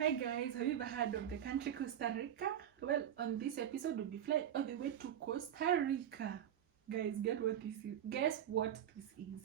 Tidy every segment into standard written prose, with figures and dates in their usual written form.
Hi guys, have you ever heard of the country Costa Rica? Well, on this episode we'll be flying all the way to Costa Rica. Guys, get what this is. Guess what this is?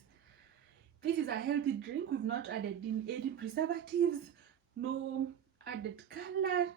This is a healthy drink. We've not added in any preservatives, no added color.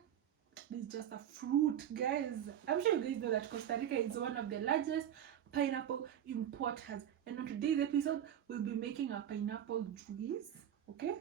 This is just a fruit, guys. I'm sure you guys know that Costa Rica is one of the largest pineapple importers. And on today's episode, we'll be making a pineapple juice, okay?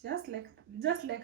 Just like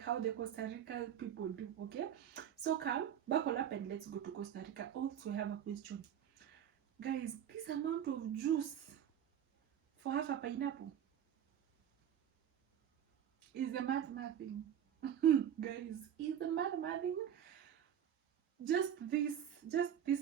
how the Costa Rica people do, okay? So come, buckle up and let's go to Costa Rica. Also, I have a question. Guys, this amount of juice for half a pineapple is the mathing. Guys, is the mathing? Just this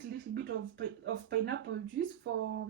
little bit of pineapple juice for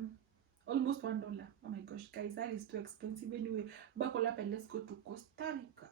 almost $1. Oh my gosh, guys, that is too expensive. Anyway, buckle up and let's go to Costa Rica.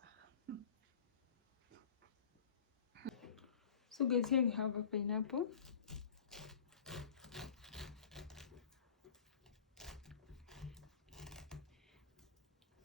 So guys, here we have a pineapple.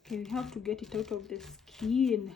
Okay, we have to get it out of the skin.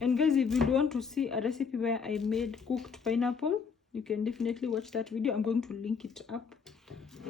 And guys, if you want to see a recipe where I made cooked pineapple, you can definitely watch that video. I'm going to link it up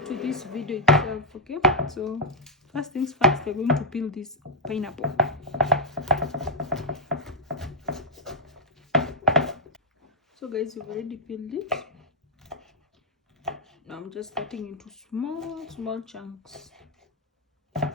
to this video itself, okay? So first things first, we're going to peel this pineapple. So guys, we've already peeled it. Now I'm just cutting into small chunks. I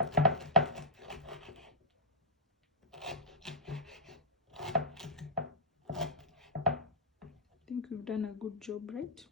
think we've done a good job, right?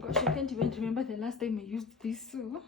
Gosh, I can't even remember the last time I used this, so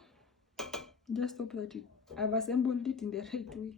just hope that I've assembled it in the right way.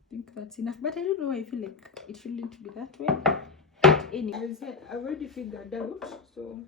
I think that's enough, but I don't know why I feel like it shouldn't be that way. But anyways, I've already figured out, so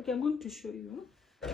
okay, I'm going to show you. I'm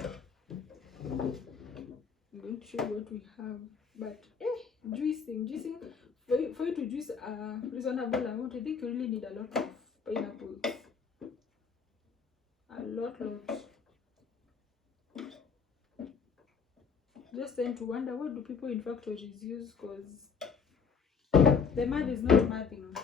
going to show you what we have. But juicing for you to juice a reasonable amount, I think you really need a lot of pineapples. A lot. Just tend to wonder, what do people in factories use? Because the math is not mathing.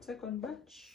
Second batch.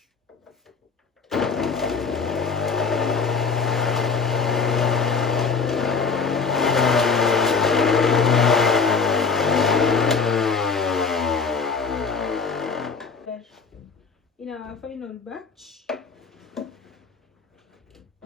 In our final batch,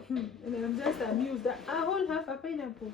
and I'm just amused that a whole half a pineapple.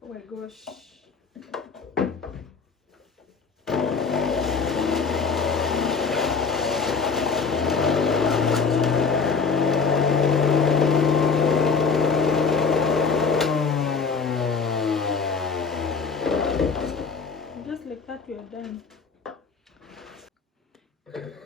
Oh my gosh. Just like that, we are done.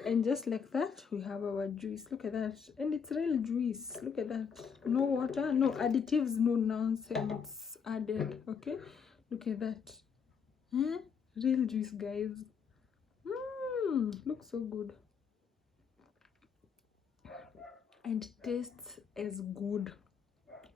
And just like that, we have our juice. Look at that. And it's real juice. Look at that. No water, no additives, no nonsense added. Okay, look at that. Real juice, guys. Looks so good and tastes as good.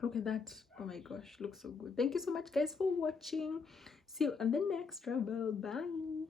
Look at that. Oh my gosh, looks so good. Thank you so much guys for watching. See you on the next travel. Bye.